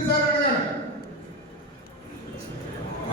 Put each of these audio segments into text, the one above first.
ఇచ్చింది సార్ అడగాలి.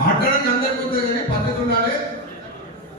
మాట్లాడడానికి అందరికీ వస్తుంది కానీ పద్ధతి ఉండాలి.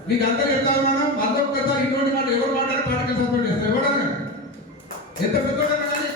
మీకు అందరూ చెప్తారు మనం అందరూ పెద్ద ఇటువంటి మాట ఎవరు మాట్లాడి పార్టీకి సపోర్ట్ చేస్తారు ఎవడన్నా ఎంత పెద్దోడన్నా కానీ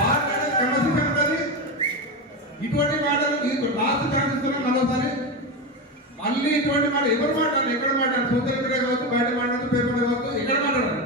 పార్టీ అనేది క్రమశిక్షణ ఉంటుంది. ఇటువంటి మాటలు లాస్ట్ ఛాన్స్ ఇస్తున్నాం మరోసారి. మళ్ళీ ఇటువంటి మాట ఎవరు మాట్లాడాలి ఎక్కడ మాట్లాడాలి సోదరు మీద కావచ్చు బయట మాట్లాడదు పేపర్ కావచ్చు ఎక్కడ మాట్లాడాలి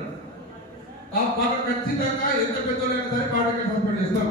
వాళ్ళు ఖచ్చితంగా ఎంత పెద్దోళ్ళైనా సరే పార్టీకి సస్పెండ్ చేస్తాం.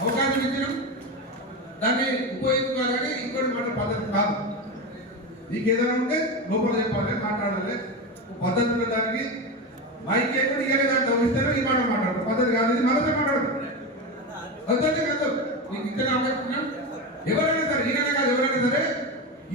అవకాశం ఇచ్చినాం దాన్ని ఉపయోగించుకోవాలని ఇంకోటి మాట పద్ధతి కాదు. నీకు ఏదైనా ఉంటే లోపల చెప్పాలి మాట్లాడాలి పద్ధతి ఉన్న దానికి మైక్ ఎక్కడ ఇవ్వలేదు అంటే ఇస్తారో ఈ మాట మాట్లాడదు పద్ధతి కాదు. ఇది మనతో మాట్లాడదు పద్ధతి కాదు. నీకు ఇక్కడ అవకాశం ఎవరైనా సరే ఈయన కాదు ఎవరైనా సరే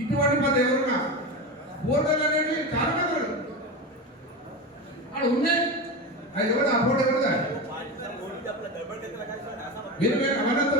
ఇటువంటి పద్ధతి ఎవరున్నా ఫోటోలు అనేవి చాలా మంది అక్కడ ఉన్నాయి. అది ఎవరు ఆ ఫోటో ఎవరుదా మీరు అనొద్దు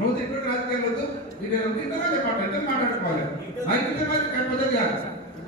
రోజు ఎటువంటి రాజకీయాలు వద్దు. మీరు ఇంటర్గా చెప్పండి ఎంత మాట్లాడుకోవాలి మైకి పద్ధతి కాదు.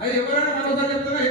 అది ఎవరైనా మరోసారి చెప్తారా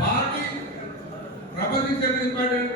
పార్టీ ప్రపోజిషన్ ఇంపార్టెంట్.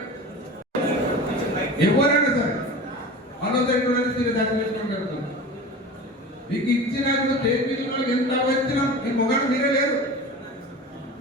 ఎవరైనా సరే మనోదైతే మీరు దాన్ని చేసుకోవడం జరుగుతుంది. మీకు ఇచ్చిన ఎంత వచ్చినా మీ మొగలు మీరే లేరు.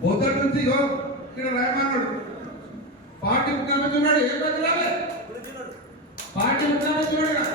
మొదటి నుంచి ఇక్కడ రాయమన్నాడు పార్టీ ముఖ్యమంత్రి ఉన్నాడు ఏం బదిలాలే పార్టీ ముఖ్యమంత్రి ఉన్నాడు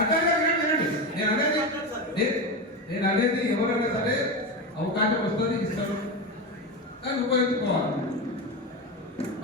అట్లాగే వినండి. నేను అనేది ఎవరైనా సరే అవకాశం వస్తుంది ఇస్తారు దాన్ని ఉపయోగించుకోవాలి.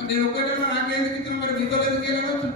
నేను ఒక్కటైనా నాకెందుకు ఇచ్చిన మరి మీతో ఎందుకు వెళ్ళవచ్చు.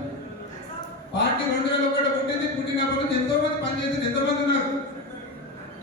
పార్టీ 2001 పుట్టింది. పుట్టినప్పటి నుంచి ఎంతో మంది పనిచేసింది ఎంతో మంది ఉన్నారు.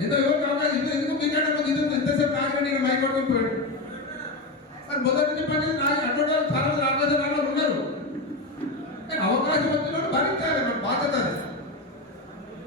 ఏదో ఎవరికి అవకాశం ఇది ఎందుకు మీకంటే ఇది ఎంతసేపు నాకే నేను మైక్ పట్టుకుపోయాడు మరి మొదటి నుంచి పనిచేసి నాకు అటువంటి చాలా మంది అవకాశాలు ఉన్నారు. కానీ అవకాశం వచ్చిన భరించాలి మన బాధ్యత.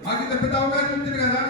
మాకు ఇంత పెద్ద అవకాశం ఇచ్చింది కదా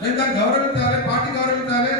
మేము దాన్ని గౌరవించాలి పార్టీ గౌరవించాలి.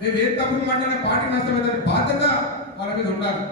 మేము ఏం తప్పులు మాట్లాడే పార్టీ నష్టమైందని బాధ్యత వాళ్ళ మీద ఉండాలి.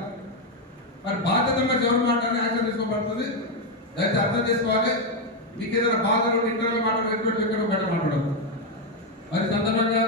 మరి బాధ్యతగా ఎవరు మాట్లాడి యాక్షన్ తీసుకోబడుతుంది. దయచేసి అర్థం చేసుకోవాలి. మీకు ఏదైనా బాధలు ఇంటర్వ్యూ మాట్లాడడం ఎక్కడ బయట మాట్లాడదు. మరి సందర్భంగా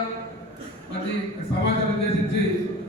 మరి సమాచారం ఉద్దేశించి